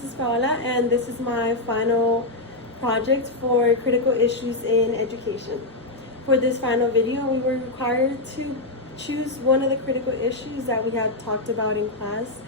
this is Paola, and this is my final project for critical issues in education. For this final video, we were required to choose one of the critical issues that we had talked about in class.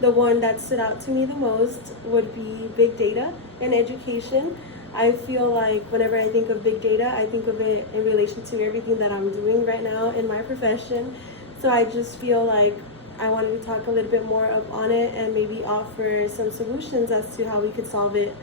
The one that stood out to me the most would be big data in education. I feel like whenever I think of big data, I think of it in relation to everything that I'm doing right now in my profession. So I just feel like I wanted to talk a little bit more up on it and maybe offer some solutions as to how we could solve it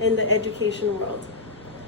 in the education world.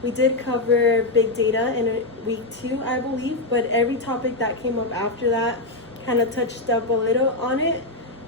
We did cover big data in week 2, I believe, but every topic that came up after that kind of touched up a little on it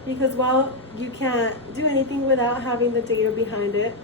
because, well, you can't do anything without having the data behind it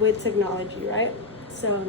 with technology, right? So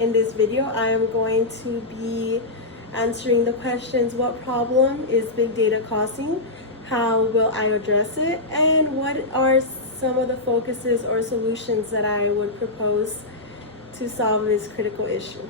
in this video, I am going to be answering the questions: what problem is big data causing? How will I address it? And what are some of the focuses or solutions that I would propose to solve this critical issue?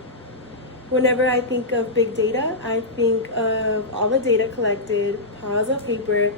Whenever I think of big data, I think of all the data collected, piles of paper,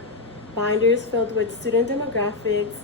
binders filled with student demographics,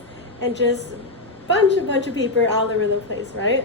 and just bunch of paper all over the place, right?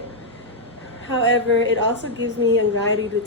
However, it also gives me anxiety to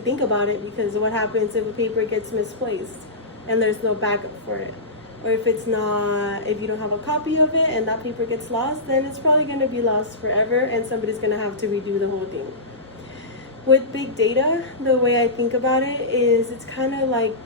think about it, because what happens if a paper gets misplaced and there's no backup for it? Or if you don't have a copy of it and that paper gets lost, then it's probably going to be lost forever and somebody's going to have to redo the whole thing. With big data, the way I think about it is it's kind of like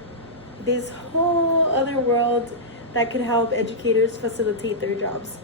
this whole other world that could help educators facilitate their jobs.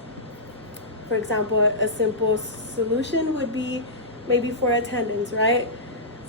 For example, a simple solution would be maybe for attendance, right?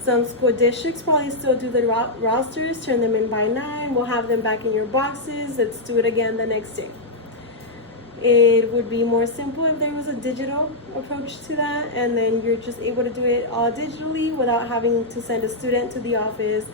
Some school districts probably still do the rosters, turn them in by 9, we'll have them back in your boxes, let's do it again the next day. It would be more simple if there was a digital approach to that, and then you're just able to do it all digitally without having to send a student to the office,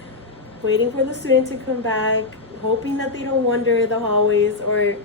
waiting for the student to come back, hoping that they don't wander the hallways, or if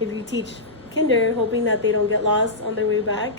you teach kinder, hoping that they don't get lost on their way back.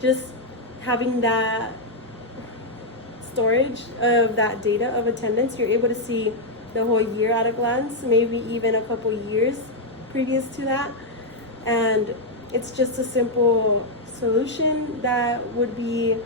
Just having that storage of that data of attendance, you're able to see the whole year at a glance, maybe even a couple years previous to that. And it's just a simple solution that would be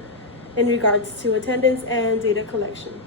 in regards to attendance and data collection.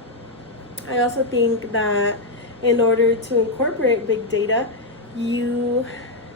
I also think that in order to incorporate big data, you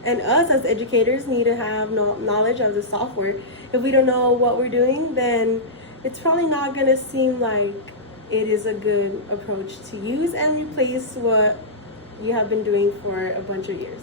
and us as educators need to have knowledge of the software. If we don't know what we're doing, then it's probably not going to seem like it is a good approach to use and replace what you have been doing for a bunch of years.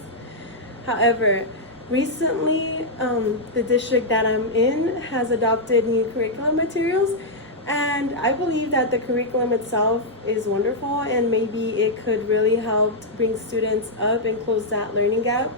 However, recently, the district that I'm in has adopted new curriculum materials, and I believe that the curriculum itself is wonderful, and maybe it could really help bring students up and close that learning gap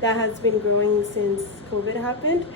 that has been growing since COVID happened.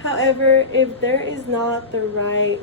However, if there is not the right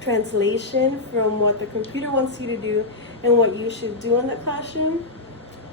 translation from what the computer wants you to do and what you should do in the classroom,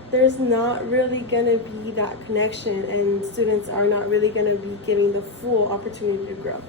there's not really going to be that connection, and students are not really going to be getting the full opportunity to grow.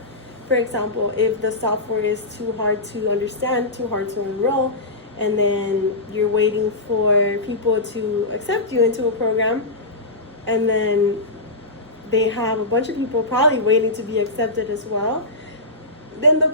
For example, if the software is too hard to understand, too hard to enroll, and then you're waiting for people to accept you into a program, and then they have a bunch of people probably waiting to be accepted as well, then the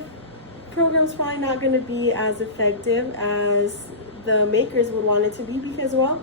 program's probably not going to be as effective as the makers would want it to be, because, well,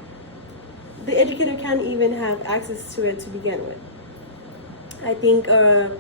the educator can't even have access to it to begin with. I think a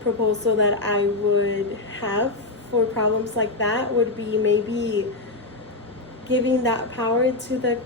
proposal that I would have for problems like that would be maybe giving that power to the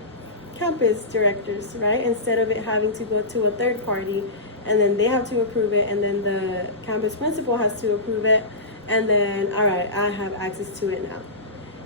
campus directors, right? Instead of it having to go to a third party and then they have to approve it, and then the campus principal has to approve it, and then, all right, I have access to it now.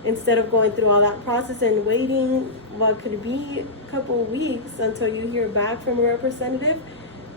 Instead of going through all that process and waiting what could be a couple of weeks until you hear back from a representative,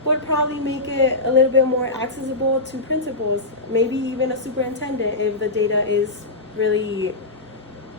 would probably make it a little bit more accessible to principals, maybe even a superintendent, if the data is really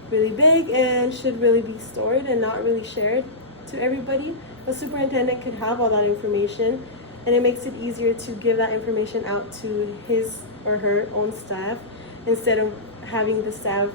big and should really be stored and not really shared to everybody. A superintendent could have all that information, and it makes it easier to give that information out to his or her own staff, instead of having the staff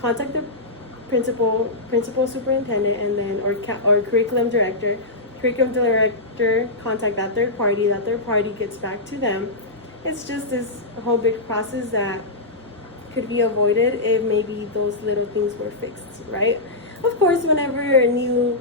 contact the principal superintendent, and then or curriculum director, curriculum director contact that third party gets back to them. It's just this whole big process that could be avoided if maybe those little things were fixed, right? Of course, whenever new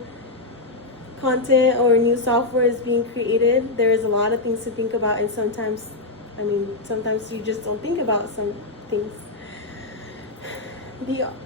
content or new software is being created, there is a lot of things to think about, and sometimes you just don't think about some things.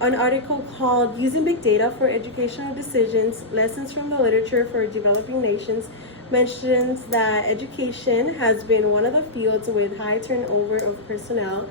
An article called Using Big Data for Educational Decisions, Lessons from the Literature for Developing Nations mentions that education has been one of the fields with high turnover of personnel,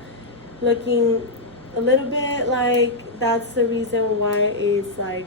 looking a little bit like that's the reason why it's like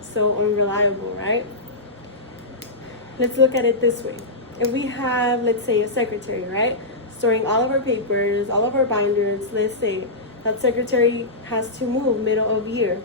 so unreliable, right? Let's look at it this way. If we have, let's say, a secretary, right, storing all of our papers, all of our binders, let's say that secretary has to move middle of year,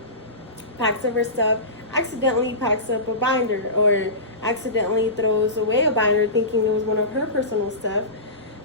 packs up her stuff, accidentally packs up a binder, or accidentally throws away a binder thinking it was one of her personal stuff.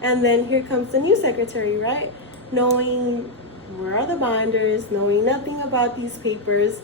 And then here comes the new secretary, right, knowing where are the binders, knowing nothing about these papers,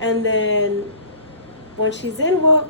and then once she's in, well,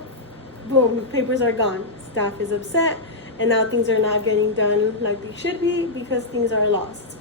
boom, the papers are gone. Staff is upset, and now things are not getting done like they should be because things are lost.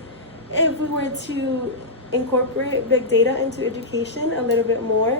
If we were to incorporate big data into education a little bit more,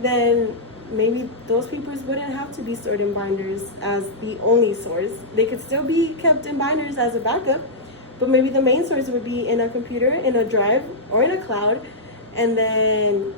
then maybe those papers wouldn't have to be stored in binders as the only source. They could still be kept in binders as a backup, but maybe the main source would be in a computer, in a drive, or in a cloud, and then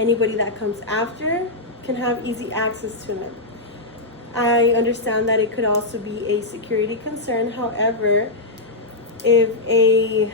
anybody that comes after can have easy access to them. I understand that it could also be a security concern. However, if a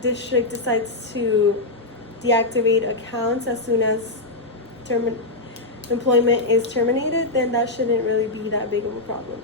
district decides to deactivate accounts as soon as employment is terminated, then that shouldn't really be that big of a problem.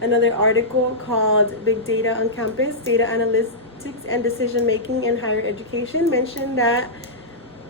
Another article called Big Data on Campus, Data Analytics and Decision Making in Higher Education mentioned that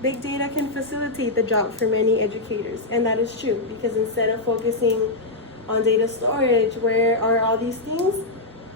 big data can facilitate the job for many educators, and that is true, because instead of focusing on data storage, where are all these things,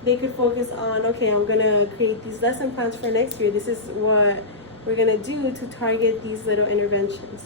they could focus on, okay, I'm gonna create these lesson plans for next year. This is what we're gonna do to target these little interventions.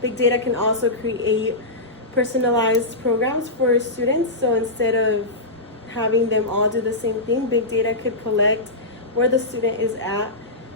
Big data can also create personalized programs for students. So instead of having them all do the same thing, big data could collect where the student is at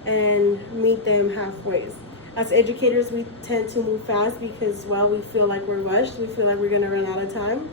and meet them halfway. As educators, we tend to move fast because, well, we feel like we're rushed. We feel like we're gonna run out of time.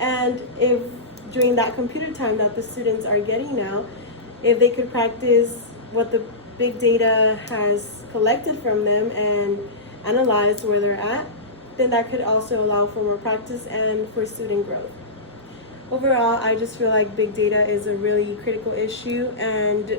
And if during that computer time that the students are getting now, if they could practice what the big data has collected from them and analyze where they're at, then that could also allow for more practice and for student growth. Overall, I just feel like big data is a really critical issue, and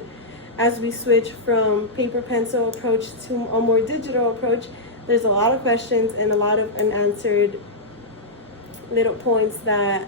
as we switch from paper pencil approach to a more digital approach, there's a lot of questions and a lot of unanswered little points that,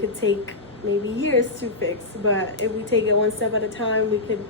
could take maybe years to fix. But if we take it one step at a time, we could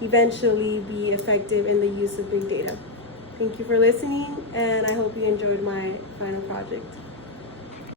eventually be effective in the use of big data. Thank you for listening, and I hope you enjoyed my final project.